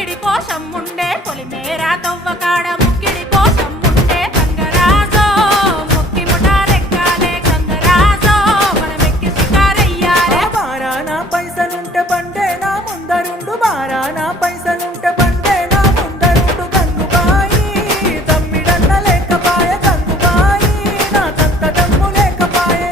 ముక్కిడి కోసం ఉండే పొలిమేరా తవ్వకాడ ముక్కిడి కోసం ఉండే గంగరాజో ముక్కి ముఠారెక్కాలే గంగరాజో మనమెక్కి షికారయ్యాలే బారానా పైసలుంటే బండే నా ముందరుండు బారానా పైసలుంటే బండే నా ముందరుండు గంగుబాయి తమ్మిడన్న లేకపాయ గంగుబాయి నా తంత దమ్ము లేకపాయే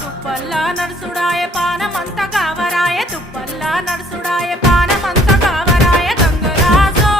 దుప్పల్లా నడుసుడాయ పానమంత కావరాయ దుప్పల్లా నడుసుడాయ పానమంత కావరాయ గంగరాజో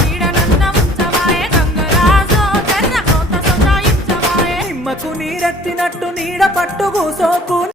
నీడనన్న ఉంచవాయ గంగరాజో జర్ర కొంత సొంతాయించవాయ నిమ్మకు నీరెత్తినట్టు నీడ పట్టు కూసోకు